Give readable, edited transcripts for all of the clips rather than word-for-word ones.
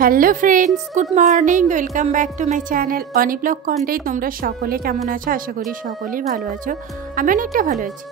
Hello friends, good morning. Welcome back to my channel Aniblog content. তোমরা সকলে কেমন আছো? আশা করি সকলেই ভালো আছো। আমি অনেকটা ভালো আছি।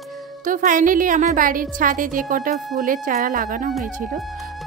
তো ফাইনালি আমার বাড়ির ছাদে যে কটা ফুলের চারা লাগানো হয়েছিল,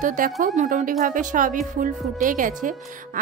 তো দেখো মোটামুটিভাবে সবই ফুল ফুটে গেছে।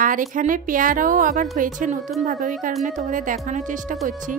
আর এখানে পেয়ারাও আবার হয়েছে নতুনভাবে, ওই কারণে তোমাদের দেখানোর চেষ্টা করছি।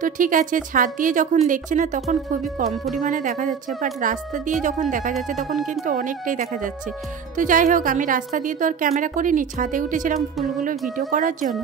তো ঠিক আছে, ছাদ দিয়ে যখন দেখছে না তখন খুবই কম পরিমাণে দেখা যাচ্ছে, বাট রাস্তা দিয়ে যখন দেখা যাচ্ছে তখন কিন্তু অনেকটাই দেখা যাচ্ছে। তো যাই হোক, আমি রাস্তা দিয়ে তো আর ক্যামেরা করিনি, ছাদে উঠেছিলাম ফুলগুলো ভিডিও করার জন্য।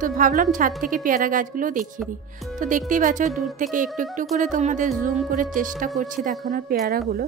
তো ভাবলাম ছাদ থেকে পেয়ারা গাছগুলো দেখিয়ে দিই। তো দেখতেই পাচ্ছ দূর থেকে একটু একটু করে তোমাদের জুম করে চেষ্টা করছি দেখানোর পেয়ারাগুলো।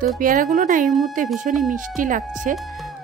তো পেয়ারাগুলো না এই মুহূর্তে ভীষণই মিষ্টি লাগছে,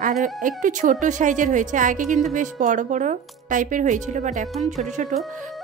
আর একটু ছোট সাইজের হয়েছে। আগে কিন্তু বেশ বড় বড় টাইপের হয়েছিল, বাট এখন ছোট ছোট,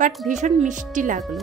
বাট ভীষণ মিষ্টি লাগলো।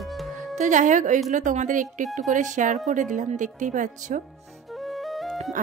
তো যাই হোক, ওইগুলো তোমাদের একটু একটু করে শেয়ার করে দিলাম, দেখতেই পাচ্ছ।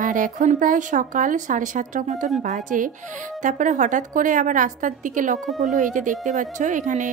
আর এখন প্রায় সকাল 7:30 মতন বাজে। তারপরে হঠাৎ করে আবার রাস্তার দিকে লক্ষ্য করলো, এই যে দেখতে পাচ্ছ এখানে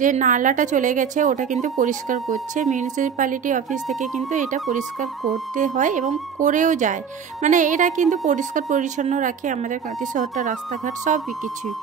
যে নালাটা চলে গেছে ওটা কিন্তু পরিষ্কার করছে মিউনিসিপ্যালিটি অফিস থেকে। কিন্তু এটা পরিষ্কার করতে হয় এবং করেও যায়, মানে এরা কিন্তু পরিষ্কার পরিচ্ছন্ন রাখে আমাদের কাঁথি শহরটা, রাস্তাঘাট সবই কিছুই।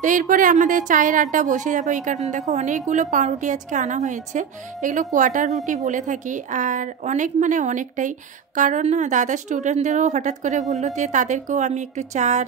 তো এরপরে আমাদের চায়ের আড্ডা বসে যাবে। ওই কারণে দেখো অনেকগুলো পাউরুটি আজকে আনা হয়েছে। এগুলো কোয়ার্টার রুটি বলে থাকি। আর অনেক মানে অনেকটাই, কারণ দাদা স্টুডেন্টদেরও হঠাৎ করে বললো যে তাদেরকেও আমি একটু চার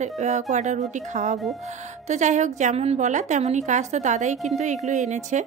কোয়ার্টার রুটি খাওয়াবো। তো যাই হোক, যেমন বলা তেমনই কাজ। তো দাদাই কিন্তু এগুলো এনেছে।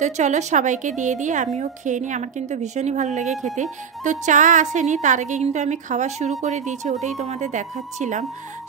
তো চলো সবাইকে দিয়ে দিই, আমিও খেয়ে নিই। আমার কিন্তু ভীষণই ভালো লাগে খেতে। তো চা আসেনি, তার আগে কিন্তু আমি খাওয়া শুরু করে দিয়েছি, ওটাই তোমাদের দেখাচ্ছিলাম।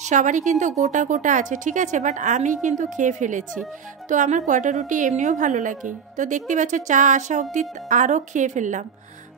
সবারই কিন্তু গোটা গোটা আছে, ঠিক আছে, বাট আমি কিন্তু খেয়ে ফেলেছি। তো আমার কোয়ার্টার রুটি এমনিও ভালো লাগে। তো দেখতে পাচ্ছ চা আসা অবধি আরও খেয়ে ফেললাম।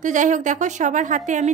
তো যাই হোক, দেখো সবার হাতে আমি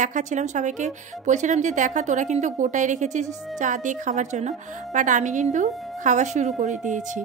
দেখাচ্ছিলাম, সবাইকে বলছিলাম যে দেখা তোরা কিন্তু গোটায় রেখেছিস চা দিয়ে খাওয়ার জন্য, বাট আমি কিন্তু খাওয়া শুরু করে দিয়েছি।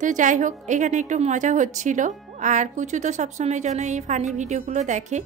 তো যাই হোক, এখানে একটু মজা হচ্ছিল। আর কুচু তো সবসময় যেন এই ফানি ভিডিওগুলো দেখে,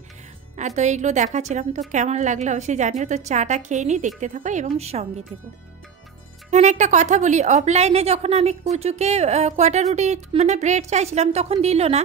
আর তো এইগুলো দেখাচ্ছিলাম। তো কেমন লাগলো অবশ্যই জানিও। তো চাটা খেয়ে নিই, দেখতে থাকো এবং সঙ্গে থেকো। এখানে একটা কথা বলি, অফলাইনে যখন আমি কুচুকে কোয়ার্টার রুটি মানে ব্রেড চাইছিলাম তখন দিল না,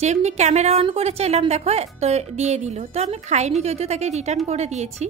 যেমনি ক্যামেরা অন করে চাইলাম দেখো তো দিয়ে দিল। তো আমি খাইনি, যদিও তাকে রিটার্ন করে দিয়েছি।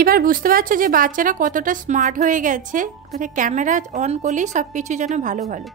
এবার বুঝতে পারছো যে বাচ্চারা কতটা স্মার্ট হয়ে গেছে, মানে ক্যামেরা অন করলেই সব কিছু যেন ভালো ভালো।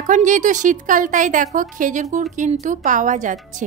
এখন যেহেতু শীতকাল, তাই দেখো খেজুর গুড় কিন্তু পাওয়া যাচ্ছে।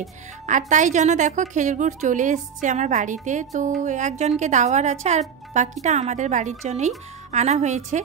আর তাই যেন দেখো খেজুর গুড় চলে এসছে আমার বাড়িতে। তো একজনকে দেওয়ার আছে, আর বাকিটা আমাদের বাড়ির জন্যই আনা হয়েছে।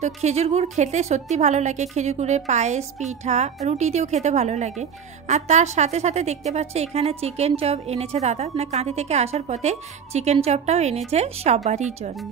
তো খেজুর গুড় খেতে সত্যি ভালো লাগে, খেজুর গুড়ের পায়েস, পিঠা, রুটি দিয়েও খেতে ভালো লাগে। আর তার সাথে সাথে দেখতে পাচ্ছি এখানে চিকেন চপ এনেছে দাদা, মানে কাঁথি থেকে আসার পথে চিকেন চপটাও এনেছে সবারই জন্য।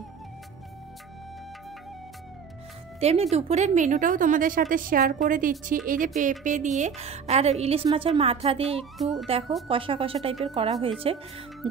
তেমনি দুপুরের মেনুটাও তোমাদের সাথে শেয়ার করে দিচ্ছি। এই যে পেঁপে দিয়ে আর ইলিশ মাছের মাথা দিয়ে একটু দেখো কষা কষা টাইপের করা হয়েছে,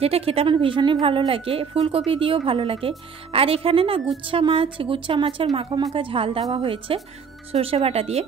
যেটা খেতে আমার ভীষণই ভালো লাগে। ফুলকপি দিয়েও ভালো লাগে। আর এখানে না গুচ্ছা মাছের মাখা মাখা ঝাল দেওয়া হয়েছে সর্ষে বাটা দিয়ে।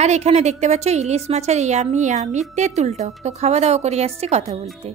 আর এখানে দেখতে পাচ্ছ ইলিশ মাছের ইয়ামি তেঁতুল টক। তো খাওয়া দাওয়া করে আসছি কথা বলতে।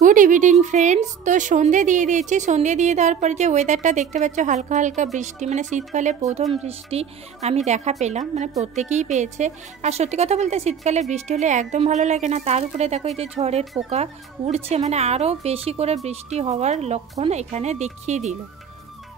Good evening friends. তো সন্ধে দিয়ে দিয়েছি। সন্ধে দিয়ে দেওয়ার পরে যে ওয়েদারটা দেখতে পাচ্ছ, হালকা হালকা বৃষ্টি, মানে শীতকালে প্রথম বৃষ্টি আমি দেখা পেলাম, মানে প্রত্যেকেই পেয়েছে। আর সত্যি কথা বলতে শীতকালে বৃষ্টি হলে একদম ভালো লাগে না। তার উপরে দেখো এই যে ঝড়ের পোকা উড়ছে, মানে আরও বেশি করে বৃষ্টি হওয়ার লক্ষণ এখানে দেখিয়ে দিল।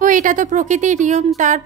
তো এটা তো প্রকৃতির নিয়ম, তার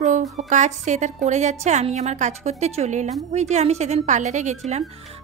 কাজ সে তার করে যাচ্ছে, আমি আমার কাজ করতে চলে এলাম। ওই যে আমি সেদিন পার্লারে গেছিলাম,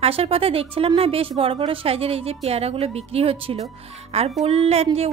আসার পথে দেখছিলাম না বেশ বড় বড় সাইজের এই যে পেয়ারাগুলো বিক্রি হচ্ছিল। আর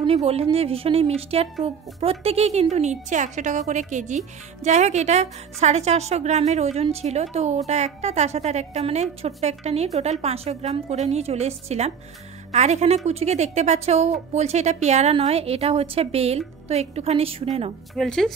উনি বললেন যে ভীষণই মিষ্টি, আর প্রত্যেকেই কিন্তু নিচ্ছে 100 টাকা করে কেজি। যাই হোক, এটা 450 গ্রামের ওজন ছিল। তো ওটা একটা, তার সাথে আর একটা মানে ছোট্ট একটা নিয়ে টোটাল 500 গ্রাম করে নিয়ে চলে এসেছিলাম। আর এখানে কুচুকে দেখতে পাচ্ছ, ও বলছে এটা পেয়ারা নয়, এটা হচ্ছে বেল। তো একটুখানি শুনে নাও। বলছিস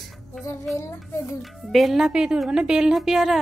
বেল না পেঁদুর, মানে বেল না পেয়ারা?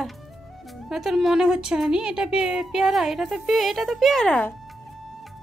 তোর মনে হচ্ছে না নি এটা পেয়ারা? এটা তো পেয়ারা,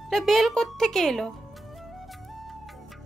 এটা বেল কোত্থেকে এলো?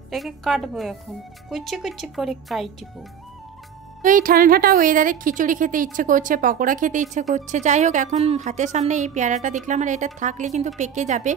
এটাকে কাটবো এখন, কুচি কুচি করে কাটবো। তো এই ঠান্ডা ওয়েদারে খিচুড়ি খেতে ইচ্ছে করছে, পকোড়া খেতে ইচ্ছে করছে। যাই হোক, এখন হাতের সামনে এই পেয়ারাটা দেখলাম, আর এটা থাকলে কিন্তু পেকে যাবে।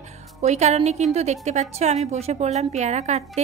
ওই কারণে কিন্তু দেখতে পাচ্ছ আমি বসে পড়লাম পেয়ারা কাটতে।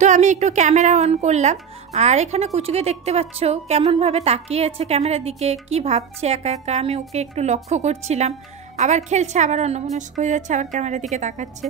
তো আমি একটু ক্যামেরা অন করলাম। আর এখানে কুচুকে দেখতে পাচ্ছ কেমনভাবে তাকিয়ে আছে ক্যামেরার দিকে, কি ভাবছে একা একা। আমি ওকে একটু লক্ষ্য করছিলাম, আবার খেলছে, আবার অন্যমনস্ক হয়ে যাচ্ছে, আবার ক্যামেরার দিকে তাকাচ্ছে।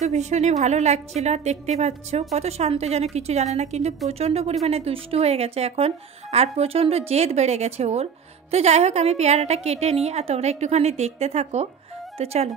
তো ভীষণই ভালো লাগছিল। আর দেখতে পাচ্ছ কত শান্ত, যেন কিছু জানে না, কিন্তু প্রচণ্ড পরিমাণে দুষ্টু হয়ে গেছে এখন, আর প্রচণ্ড জেদ বেড়ে গেছে ওর। তো যাই হোক, আমি পেয়ারাটা কেটে নিই আর তোমরা একটুখানি দেখতে থাকো। তো চলো।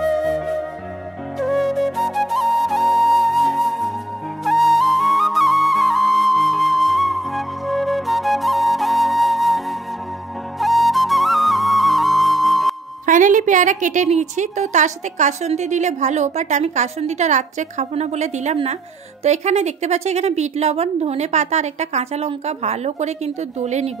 ফাইনালি পেয়ারা কেটে নিয়েছি। তো তার সাথে কাসুন্দি দিলে ভালো, বাট আমি কাসুন্দিটা রাত্রে খাবো না বলে দিলাম না। তো এখানে দেখতে পাচ্ছি, এখানে বিট লবণ, ধনে পাতা আর একটা কাঁচা লঙ্কা ভালো করে কিন্তু দলে নিব,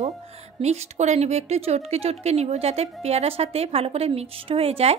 মিক্সড করে নিব, একটু চটকে চটকে নিব যাতে পেয়ারার সাথে ভালো করে মিক্সড হয়ে যায়।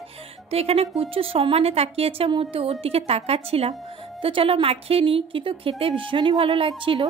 তো এখানে কুচু সমানে তাকিয়েছে, মধ্যে ওর দিকে তাকাচ্ছিলাম। তো চলো মাখিয়ে নিই, কিন্তু খেতে ভীষণই ভালো লাগছিল।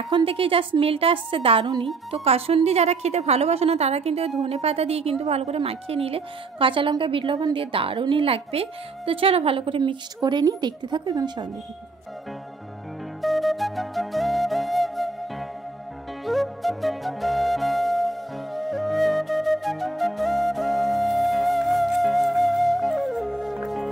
এখন থেকেই যা স্মেলটা আসছে দারুণই। তো কাসুন্দি যারা খেতে ভালোবাসে না তারা কিন্তু ধনে পাতা দিয়ে কিন্তু ভালো করে মাখিয়ে নিলে, কাঁচা লঙ্কা বিট লবণ দিয়ে দারুণই লাগবে। তো চলো ভালো করে মিক্সড করে নিই, দেখতে থাকো এবং সঙ্গে থাকো।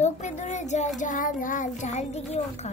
लोग पे दूर जहाँ झाल दिखी वो खा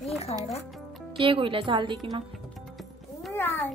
नहीं खा रहा কে কইলা ঝাল দিকি মা?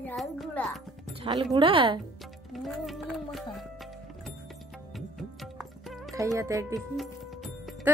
झाल गुड़ा ঝাল গুঁড়া मखा খাইয়া দেখ দেখি। তো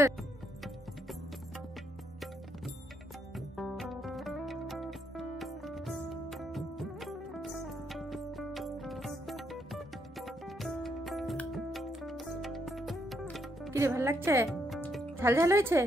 কি রে, ভালো লাগছে? ঝাল ঝাল হয়েছে?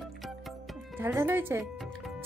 ঝাল ঝাল হয়েছে?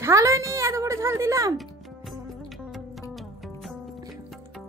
ঝাল হয়নি, এত বড় ঝাল দিলাম।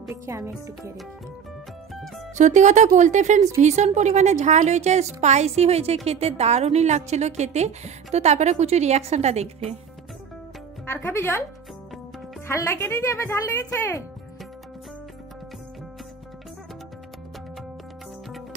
দেখি আমি একটু খেয়ে দেখি। সত্যি কথা বলতে ফ্রেন্ডস, ভীষণ পরিমাণে ঝাল হয়েছে, স্পাইসি হয়েছে, খেতে দারুণই লাগছিল খেতে। তো তারপরে কিছু রিয়াকশনটা দেখবে। আর খাবি জল? ঝাল লাগে নি যে, এবার ঝাল লেগেছে।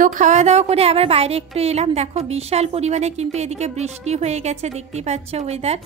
তো খাওয়া দাওয়া করে আবার বাইরে একটু এলাম। দেখো বিশাল পরিমাণে কিন্তু এদিকে বৃষ্টি হয়ে গেছে, দেখতেই পাচ্ছ ওয়েদার।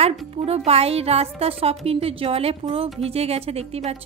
আর পুরো বাইর রাস্তা সব কিন্তু জলে পুরো ভিজে গেছে, দেখতেই পাচ্ছ।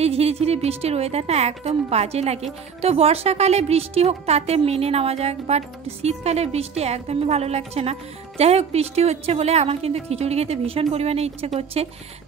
এই ঝিরিঝিরি বৃষ্টির ওয়েদারটা একদম বাজে লাগে। তো বর্ষাকালে বৃষ্টি হোক তাতে মেনে নেওয়া যাক, বাট শীতকালে বৃষ্টি একদমই ভালো লাগছে না। যাই হোক, বৃষ্টি হচ্ছে বলে আমার কিন্তু খিচুড়ি খেতে ভীষণ পরিমাণে ইচ্ছে করছে।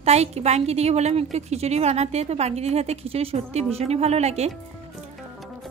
তাই বাঙ্কি দিকে বললাম একটু খিচুড়ি বানাতে। তো বাঙ্কি দিদির হাতে খিচুড়ি সত্যি ভীষণই ভালো লাগে।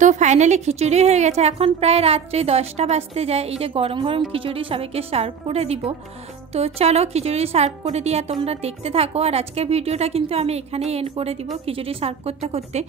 তো ফাইনালি খিচুড়ি হয়ে গেছে। এখন প্রায় রাত্রি 10টা বাজতে যায়। এই যে গরম গরম খিচুড়ি সবাইকে সার্ভ করে দিব। তো চলো খিচুড়ি সার্ভ করে দিয়ে তোমরা দেখতে থাকো। আর আজকের ভিডিওটা কিন্তু আমি এখানেই এন্ড করে দিব খিচুড়ি সার্ভ করতে করতে।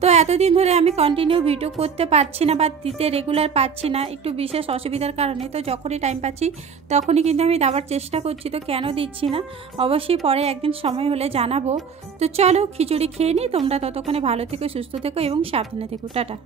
তো এতদিন ধরে আমি কন্টিনিউ ভিডিও করতে পারছি না বা দিতে রেগুলার পাচ্ছি না, একটু বিশেষ অসুবিধার কারণে। তো যখনই টাইম পাচ্ছি তখনই কিন্তু আমি দেওয়ার চেষ্টা করছি। তো কেন দিচ্ছি না অবশ্যই পরে একদিন সময় হলে জানাবো। তো চলো খিচুড়ি খেয়ে নিই। তোমরা ততক্ষণে ভালো থেকো, সুস্থ থেকো এবং সাবধানে থেকো। টাটা।